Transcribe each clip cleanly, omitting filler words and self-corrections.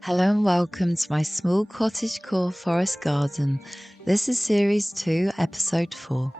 Hello and welcome to my small cottagecore forest garden. This is series 2, episode 4.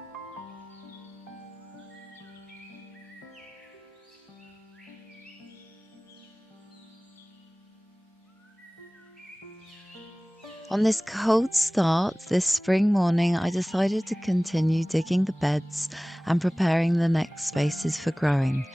On this cold start this spring morning, I decided to continue digging the beds and preparing the next spaces for growing.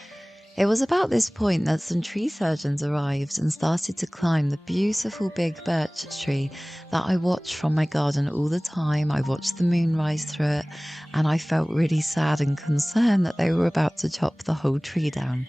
It was about this point that some tree surgeons arrived and started to climb the beautiful big birch tree that I watched from my garden all the time. I watched the moon rise through it, and I felt really sad and concerned that they were about to chop the whole tree down.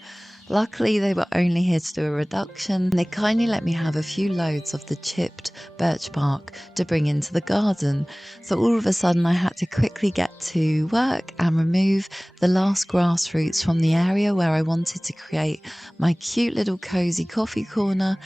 Luckily, they were only here to do a reduction, and they kindly let me have a few loads of the chipped birch bark to bring into the garden. So all of a sudden, I had to quickly get to work and remove the last grass roots from the area where I wanted to create my cute little cozy coffee corner.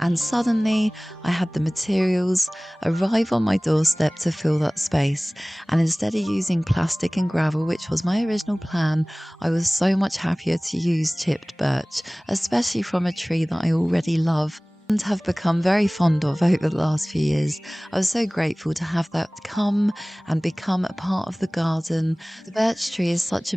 And suddenly I had the materials arrive on my doorstep to fill that space. And instead of using plastic and gravel, which was my original plan, I was so much happier to use chipped birch, especially from a tree that I already love and have become very fond of over the last few years. I was so grateful to have that come and become a part of the garden. The birch tree is such a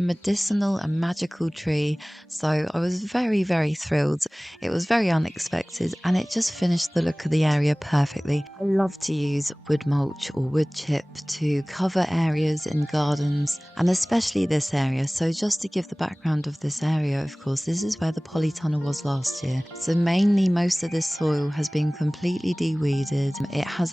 medicinal and magical tree, so I was very, very thrilled. It was very unexpected and it just finished the look of the area perfectly. I love to use wood mulch or wood chip to cover areas in gardens, and especially this area. So just to give the background of this area, of course, this is where the polytunnel was last year. So mainly most of this soil has been completely de-weeded. It has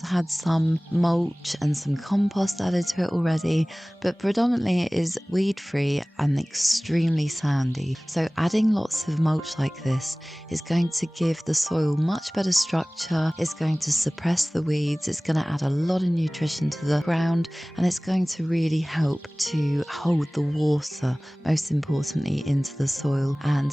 had some mulch and some compost added to it already, but predominantly it is weed free and extremely sandy. So adding lots of mulch like this is going to give the soil much better structure. It's going to suppress the weeds. It's going to add a lot of nutrition to the ground, and it's going to really help to hold the water, most importantly, into the soil. And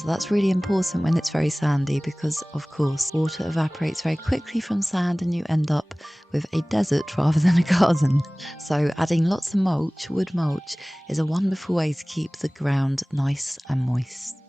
that's really important when it's very sandy because, of course, water evaporates very quickly from sand and you end up with a desert rather than a garden. So adding lots of mulch, wood mulch, is a wonderful way to keep the ground nice and moist.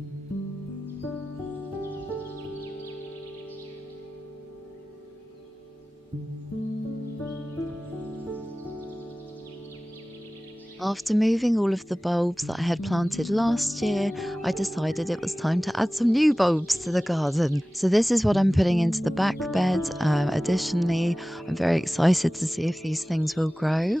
After moving all of the bulbs that I had planted last year, I decided it was time to add some new bulbs to the garden. So this is what I'm putting into the back bed. Additionally, I'm very excited to see if these things will grow.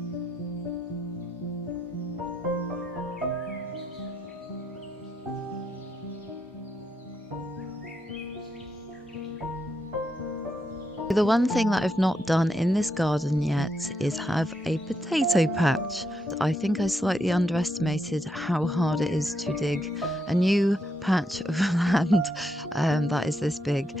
the one thing that I've not done in this garden yet is have a potato patch. I think I slightly underestimated how hard it is to dig a new patch of land that is this big.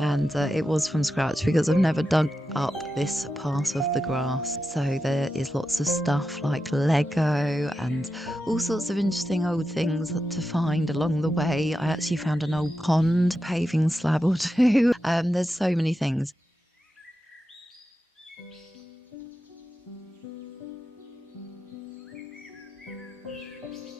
And it was from scratch because I've never dug up this part of the grass. So there is lots of stuff like Lego and all sorts of interesting old things to find along the way. I actually found an old pond, paving slab or two. There's so many things.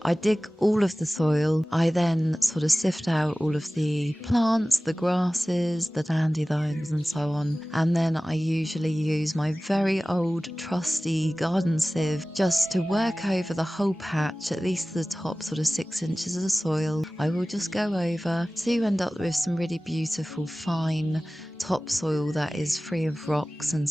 I dig all of the soil. I then sort of sift out all of the plants, the grasses, the dandelions, and so on. And then I usually use my very old trusty garden sieve just to work over the whole patch, at least the top sort of 6 inches of the soil. I will just go over so you end up with some really beautiful, fine topsoil that is free of rocks and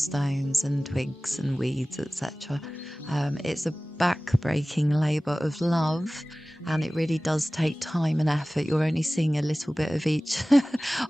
stones and twigs and weeds, etc. It's a back-breaking labour of love, and it really does take time and effort. You're only seeing a little bit of each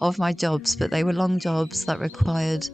of my jobs, but they were long jobs that required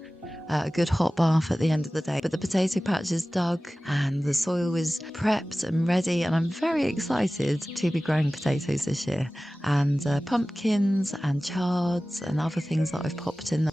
a good hot bath at the end of the day. But the potato patch is dug and the soil is prepped and ready, and I'm very excited to be growing potatoes this year, and pumpkins and chards and other things that I've popped in there.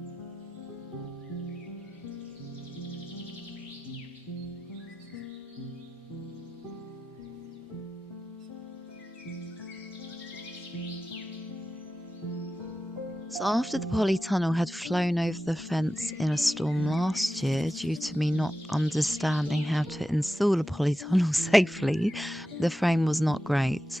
So after the polytunnel had flown over the fence in a storm last year due to me not understanding how to install a polytunnel safely, the frame was not great.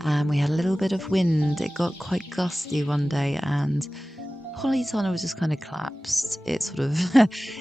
And we had a little bit of wind. It got quite gusty one day and polytunnel just kind of collapsed. It sort of,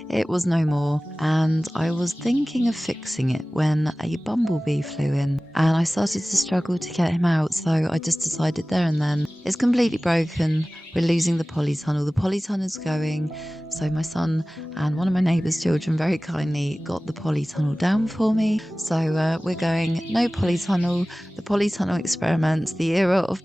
it was no more. And I was thinking of fixing it when a bumblebee flew in and I started to struggle to get him out. So I just decided there and then, it's completely broken. We're losing the polytunnel. The polytunnel's going. So my son and one of my neighbour's children very kindly got the polytunnel down for me. So we're going, no polytunnel. The polytunnel experiment, the era of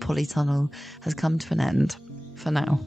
polytunnel has come to an end for now.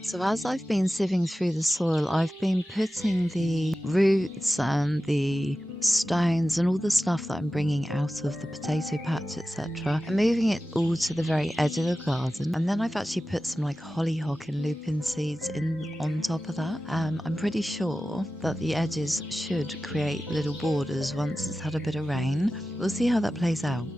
So as I've been sieving through the soil, I've been putting the roots and the stones and all the stuff that I'm bringing out of the potato patch, etc., and moving it all to the very edge of the garden. And then I've actually put some like hollyhock and lupin seeds in on top of that. I'm pretty sure that the edges should create little borders once it's had a bit of rain. We'll see how that plays out.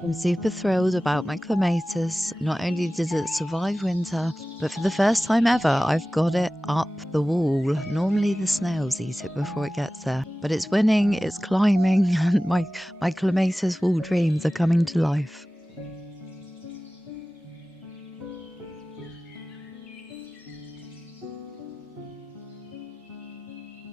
I'm super thrilled about my clematis. Not only did it survive winter, but for the first time ever, I've got it up the wall. Normally the snails eat it before it gets there, but it's winning, it's climbing, and my clematis wall dreams are coming to life.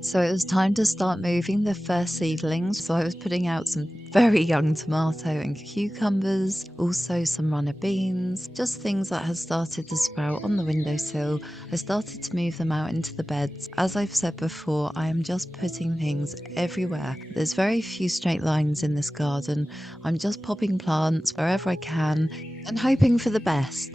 So it was time to start moving the first seedlings. So I was putting out some very young tomato and cucumbers, also some runner beans, just things that had started to sprout on the windowsill. I started to move them out into the beds. As I've said before, I am just putting things everywhere. There's very few straight lines in this garden. I'm just popping plants wherever I can and hoping for the best.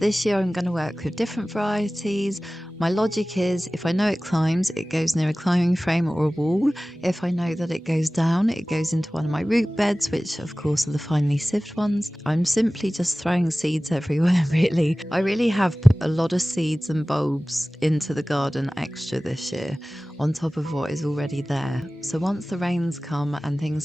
This year I'm going to work with different varieties. My logic is, if I know it climbs, it goes near a climbing frame or a wall. If I know that it goes down, it goes into one of my root beds, which of course are the finely sieved ones. I'm simply just throwing seeds everywhere, really. I really have put a lot of seeds and bulbs into the garden extra this year, on top of what is already there. So once the rains come and things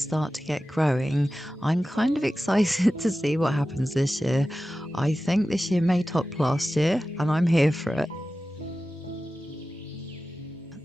start to get growing, I'm kind of excited to see what happens this year. I think this year may top last year, and I'm here for it.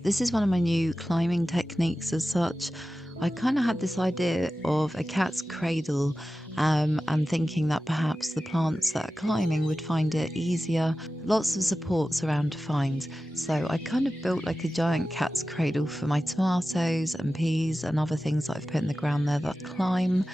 This is one of my new climbing techniques as such. I kind of had this idea of a cat's cradle, and thinking that perhaps the plants that are climbing would find it easier. Lots of supports around to find. So I kind of built like a giant cat's cradle for my tomatoes and peas and other things that I've put in the ground there that climb.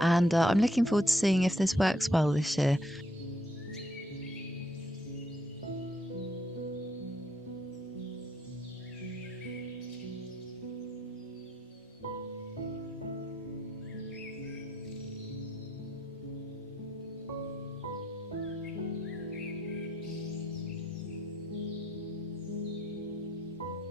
And I'm looking forward to seeing if this works well this year.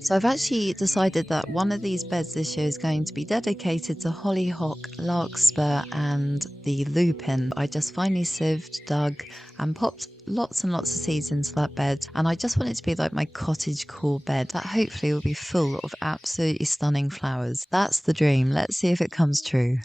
So I've actually decided that one of these beds this year is going to be dedicated to hollyhock, larkspur and the lupin. I just finely sieved, dug and popped lots and lots of seeds into that bed, and I just want it to be like my cottagecore bed that hopefully will be full of absolutely stunning flowers. That's the dream. Let's see if it comes true.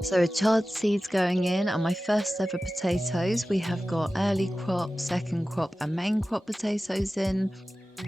So a chard seeds going in, and my first ever potatoes. We have got early crop, second crop and main crop potatoes in.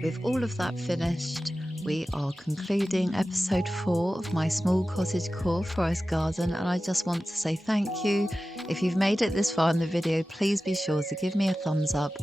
With all of that finished, we are concluding episode 4 of my small cottagecore forest garden, and I just want to say thank you. If you've made it this far in the video, please be sure to give me a thumbs up.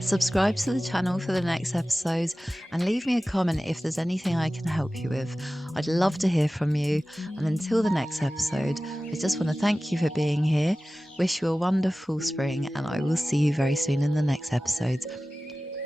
Subscribe to the channel for the next episodes and leave me a comment if there's anything I can help you with. I'd love to hear from you. And until the next episode, I just want to thank you for being here, wish you a wonderful spring, and I will see you very soon in the next episode.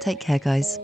Take care, guys.